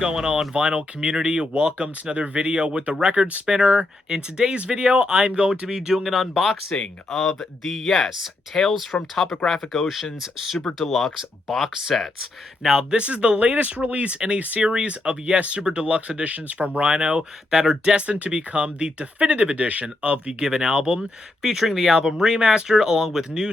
going on, vinyl community? Welcome to another video with the record spinner. In today's video, I'm going to be doing an unboxing of the Tales from Topographic Oceans Super Deluxe Box Sets. Now, this is the latest release in a series of Super Deluxe editions from Rhino that are destined to become the definitive edition of the given album, featuring the album remastered along with new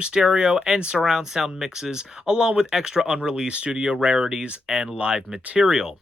stereo and surround sound mixes, along with extra unreleased studio rarities and live material.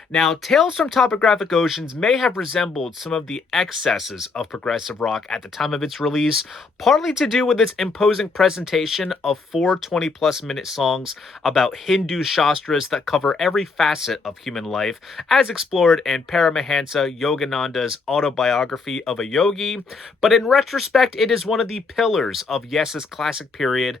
Now, Tales from Topographic Oceans may have resembled some of the excesses of progressive rock at the time of its release, partly to do with its imposing presentation of 4 20-plus minute songs about Hindu shastras that cover every facet of human life, as explored in Paramahansa Yogananda's Autobiography of a Yogi, but in retrospect, it is one of the pillars of Yes's classic period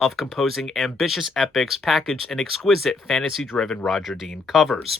of composing ambitious epics packaged in exquisite fantasy-driven Roger Dean covers.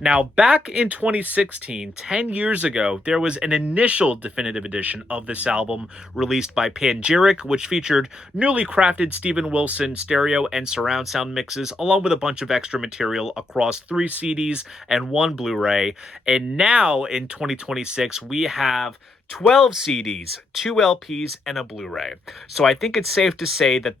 Now, back in 2016, 10 years ago, there was an initial definitive edition of this album released by Panegyric, which featured newly crafted Steven Wilson stereo and surround sound mixes, along with a bunch of extra material across 3 CDs and 1 Blu-ray. And now, in 2026, we have 12 CDs, 2 LPs, and a Blu-ray. So I think it's safe to say that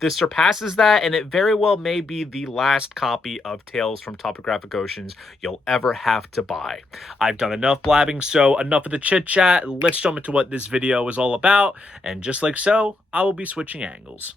this surpasses that, and it very well may be the last copy of Tales from Topographic Oceans you'll ever have to buy. I've done enough blabbing, so enough of the chit-chat. Let's jump into what this video is all about, and just like so, I will be switching angles.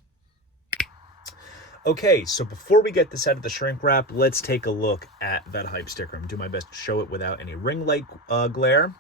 Okay, so before we get this out of the shrink wrap, let's take a look at that hype sticker. I'm doing my best to show it without any ring light glare.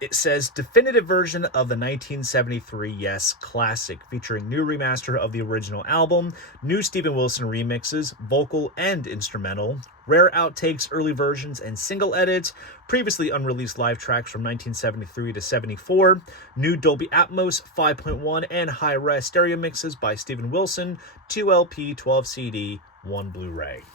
It says, definitive version of the 1973 Yes classic, featuring new remaster of the original album, new Steven Wilson remixes, vocal and instrumental, rare outtakes, early versions, and single edits, previously unreleased live tracks from 1973 to 74, new Dolby Atmos 5.1 and high-res stereo mixes by Steven Wilson, 2 LP, 12 CD, 1 Blu-ray.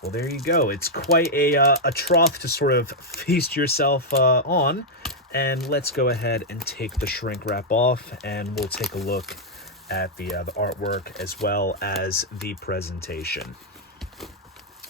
Well, there you go. It's quite a trough to sort of feast yourself on. And let's go ahead and take the shrink wrap off, and we'll take a look at the artwork as well as the presentation.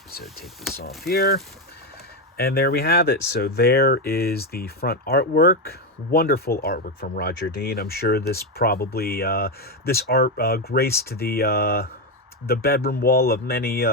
So take this off here, and there we have it. So there is the front artwork. Wonderful artwork from Roger Dean. I'm sure this probably this art graced the bedroom wall of many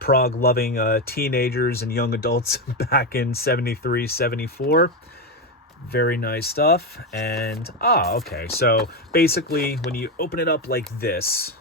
prog-loving teenagers and young adults back in 73, 74. Very nice stuff. And okay, so basically when you open it up like this,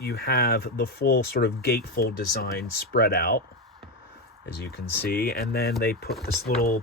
you have the full sort of gatefold design spread out, as you can see, and then they put this little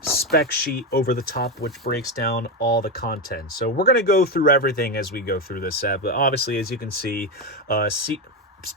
spec sheet over the top which breaks down all the content. So we're going to go through everything as we go through this set, but obviously, as you can see,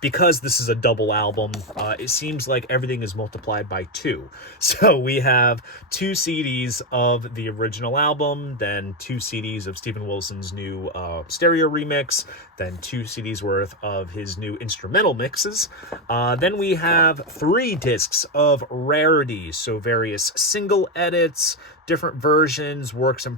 because this is a double album, it seems like everything is multiplied by 2. So we have 2 CDs of the original album, then 2 CDs of Steven Wilson's new stereo remix, then 2 CDs worth of his new instrumental mixes. Then we have 3 discs of rarities, so various single edits, different versions, works in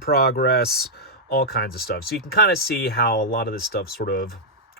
progress, all kinds of stuff. So you can kind of see how a lot of this stuff sort of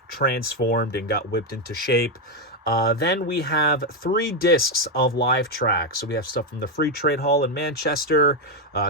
transformed and got whipped into shape. Then we have 3 discs of live tracks. So we have stuff from the Free Trade Hall in Manchester,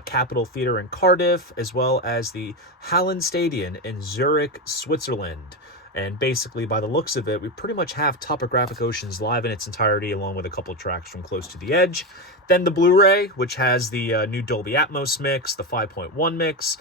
Capitol Theatre in Cardiff, as well as the Hallenstadion in Zurich, Switzerland. And basically, by the looks of it, we pretty much have Topographic Oceans live in its entirety, along with a couple of tracks from Close to the Edge. Then the Blu-ray, which has the new Dolby Atmos mix, the 5.1 mix,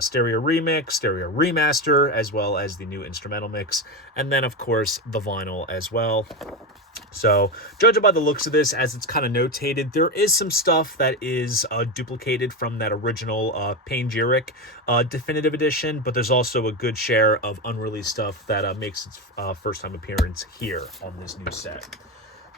stereo remix, stereo remaster, as well as the new instrumental mix, and then of course the vinyl as well. So judging by the looks of this, as it's kind of notated, there is some stuff that is duplicated from that original Panegyric definitive edition, but there's also a good share of unreleased stuff that makes its first time appearance here on this new set.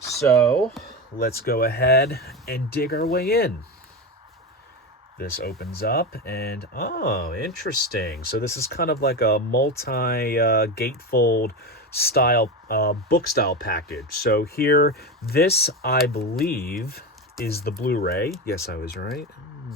So let's go ahead and dig our way in. This opens up, and interesting. So this is kind of like a multi-gatefold style, book style package. So here, this, I believe, is the Blu-ray. Yes, I was right.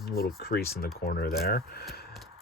A little crease in the corner there.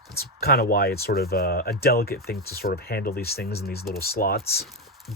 That's kind of why it's sort of a delicate thing to sort of handle these things in these little slots.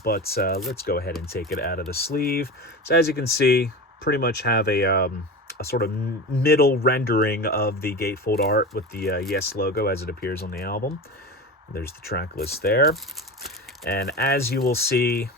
But let's go ahead and take it out of the sleeve. So as you can see, pretty much have a sort of middle rendering of the gatefold art with the Yes logo as it appears on the album. There's the track list there. And as you will see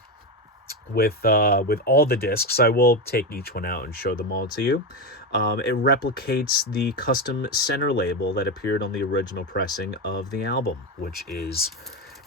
with all the discs, I will take each one out and show them all to you. It replicates the custom center label that appeared on the original pressing of the album, which is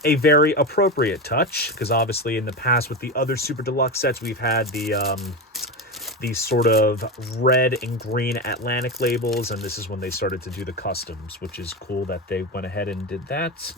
a very appropriate touch, because obviously in the past with the other Super Deluxe sets, we've had these sort of red and green Atlantic labels, and this is when they started to do the customs, which is cool that they went ahead and did that.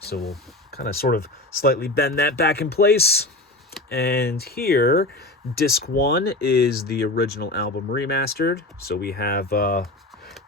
So we'll kind of sort of slightly bend that back in place. And here, disc 1 is the original album remastered. So we have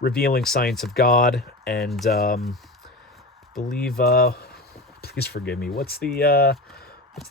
Revealing Science of God and believe please forgive me, what's the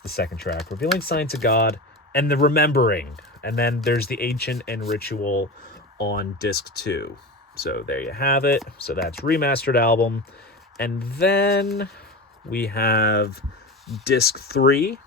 second track? Revealing Science of God and the Remembering. And then there's the Ancient and Ritual on disc 2. So there you have it. So that's remastered album. And then we have disc 3,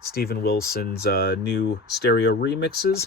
Steven Wilson's new stereo remixes.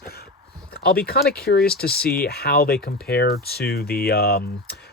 I'll be kind of curious to see how they compare to the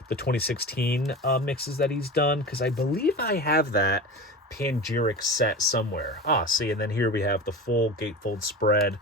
2016 mixes that he's done, because I believe I have that panegyric set somewhere. See, and then here we have the full gatefold spread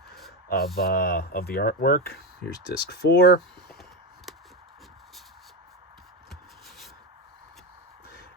of the artwork. Here's disc 4.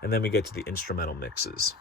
And then we get to the instrumental mixes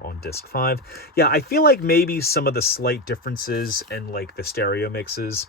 on disc 5. Yeah, I feel like maybe some of the slight differences in like the stereo mixes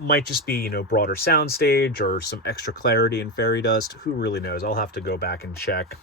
might just be, you know, broader soundstage or some extra clarity in fairy dust. Who really knows? I'll have to go back and check.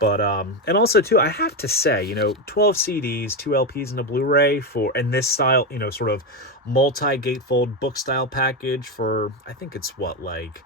But and also too, I have to say, you know, 12 CDs, 2 LPs, and a Blu-ray in this style, you know, sort of multi-gatefold book style package for, I think it's what, like,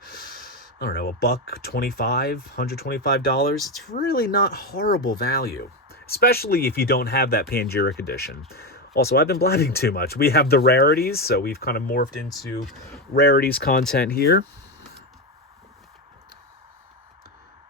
I don't know, $125, $125. It's really not horrible value, especially if you don't have that panegyric edition. Also, I've been blabbing too much. We have the rarities, so we've kind of morphed into rarities content here.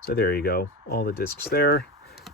So there you go, all the discs there.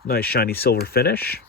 Nice shiny silver finish.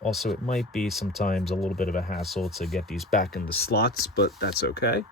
Also, it might be sometimes a little bit of a hassle to get these back in the slots, but that's okay.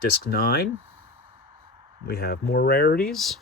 Disc 9, we have more rarities.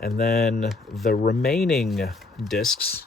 And then the remaining discs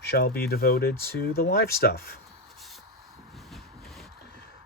shall be devoted to the live stuff.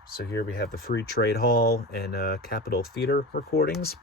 So here we have the Free Trade Hall and Capitol Theater recordings.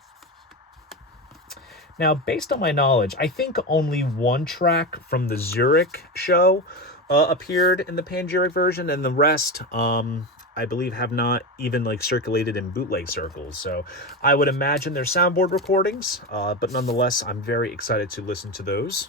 Now, based on my knowledge, I think only one track from the Zurich show appeared in the panegyric version, and the rest, I believe, have not even like circulated in bootleg circles. So I would imagine they're soundboard recordings, but nonetheless, I'm very excited to listen to those.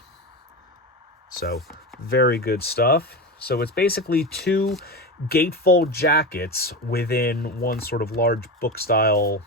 So very good stuff. So it's basically 2 gatefold jackets within one sort of large book style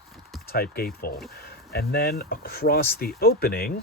type gatefold. And then across the opening,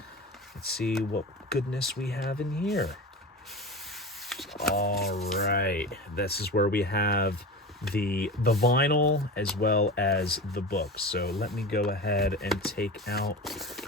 let's see what goodness we have in here. All right, this is where we have the vinyl as well as the book. So let me go ahead and take out,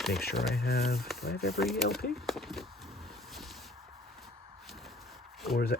make sure do I have every LP? Or is it,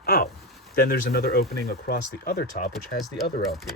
then there's another opening across the other top, which has the other LP.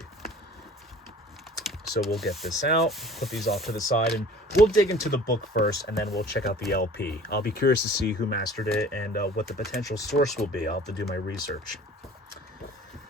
So we'll get this out, put these off to the side, and we'll dig into the book first, and then we'll check out the LP. I'll be curious to see who mastered it and what the potential source will be. I'll have to do my research.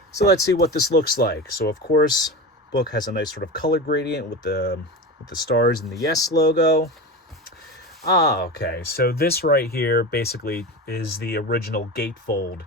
So let's see what this looks like. So of course, book has a nice sort of color gradient with the stars and the Yes logo. Okay. So this right here basically is the original gatefold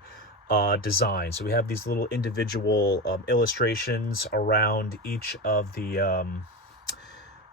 design. So we have these little individual illustrations around each of the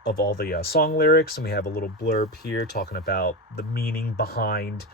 of all the song lyrics, and we have a little blurb here talking about the meaning behind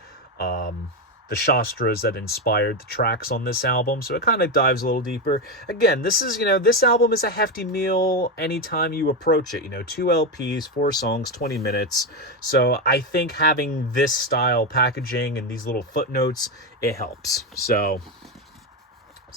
the Shastras that inspired the tracks on this album. So it kind of dives a little deeper. Again, this is, you know, this album is a hefty meal anytime you approach it. You know, 2 LPs, 4 songs, 20 minutes. So I think having this style packaging and these little footnotes, it helps. So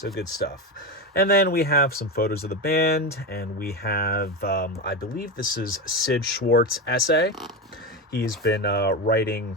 good stuff. And then we have some photos of the band, and we have, I believe this is Sid Schwartz's essay. He's been writing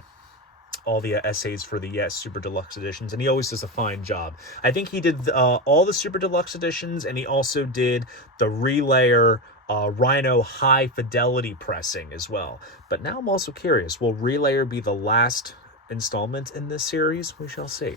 all the essays for the Yes Super Deluxe editions, and he always does a fine job. I think he did all the Super Deluxe editions, and he also did the Relayer Rhino high fidelity pressing as well. But now I'm also curious, will Relayer be the last installment in this series? We shall see.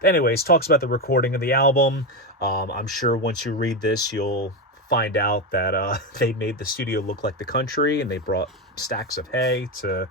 But anyways, talks about the recording of the album. I'm sure once you read this, you'll find out that they made the studio look like the country, and they brought stacks of hay to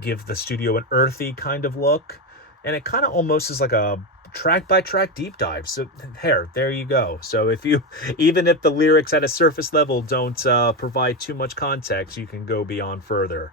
give the studio an earthy kind of look. And it kind of almost is like a track by track deep dive. So there you go. So if you, even if the lyrics at a surface level don't provide too much context, you can go beyond further.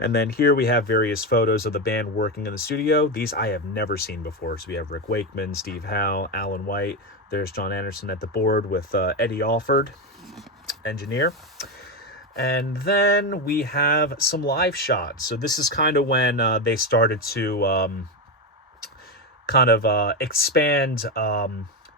And then here we have various photos of the band working in the studio. These I have never seen before. So we have Rick Wakeman, Steve Howe, Alan White. There's John Anderson at the board with Eddie Alford, engineer. And then we have some live shots. So this is kind of when they started to expand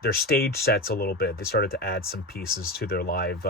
their stage sets a little bit. They started to add some pieces to their live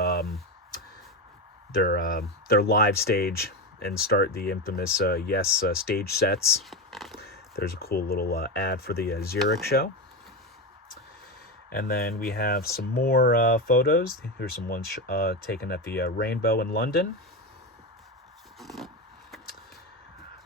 their live stage and start the infamous Yes stage sets. There's a cool little ad for the Zurich show. And then we have some more photos. Here's some ones taken at the Rainbow in London.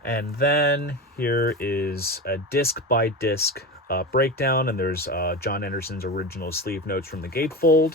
And then here is a disc by disc breakdown, and there's John Anderson's original sleeve notes from the gatefold.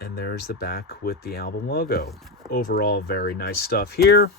And there's the back with the album logo. Overall, very nice stuff here.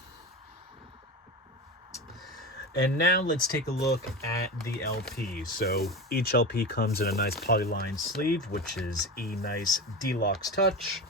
And now let's take a look at the LP. So each LP comes in a nice polyline sleeve, which is E-Nice Deluxe Touch.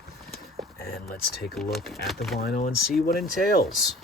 And let's take a look at the vinyl and see what it entails.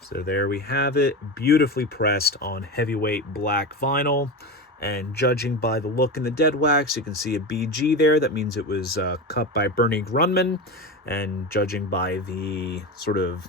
So there we have it, beautifully pressed on heavyweight black vinyl. And judging by the look in the dead wax, you can see a BG there. That means it was cut by Bernie Grunman. And judging by the sort of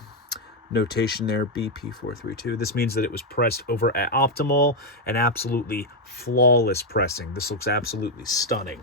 notation there, BP432, this means that it was pressed over at Optimal, and absolutely flawless pressing. This looks absolutely stunning.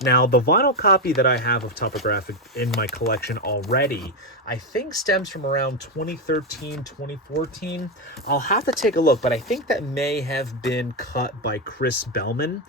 Now, the vinyl copy that I have of Topographic in my collection already, I think stems from around 2013, 2014. I'll have to take a look, but I think that may have been cut by Chris Bellman,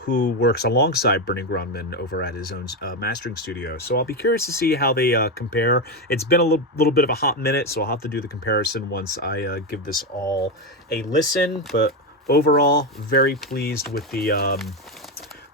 who works alongside Bernie Grunman over at his own mastering studio. So I'll be curious to see how they compare. It's been a little bit of a hot minute, so I'll have to do the comparison once I give this all a listen. But overall, very pleased with the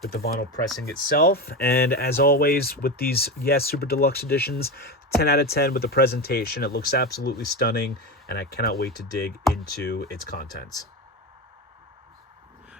vinyl pressing itself. And as always, with these Yes Super Deluxe editions, 10 out of 10 with the presentation. It looks absolutely stunning, and I cannot wait to dig into its contents.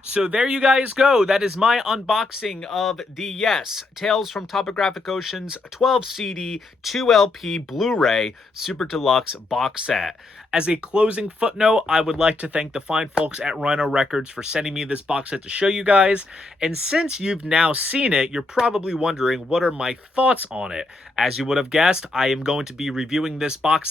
So there you guys go. That is my unboxing of the Yes Tales from Topographic Oceans 12 CD 2 LP Blu-ray Super Deluxe Box Set. As a closing footnote, I would like to thank the fine folks at Rhino Records for sending me this box set to show you guys. And since you've now seen it, you're probably wondering what are my thoughts on it. As you would have guessed, I am going to be reviewing this box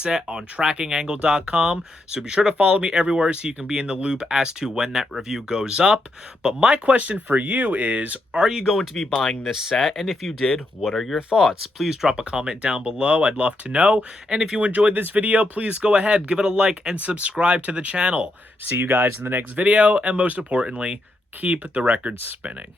set on trackingangle.com, so be sure to follow me everywhere so you can be in the loop as to when that review goes up. But my question for you is, are you going to be buying this set? And if you did, what are your thoughts? Please drop a comment down below. I'd love to know. And if you enjoyed this video, please go ahead, give it a like, and subscribe to the channel. See you guys in the next video, and most importantly, keep the records spinning.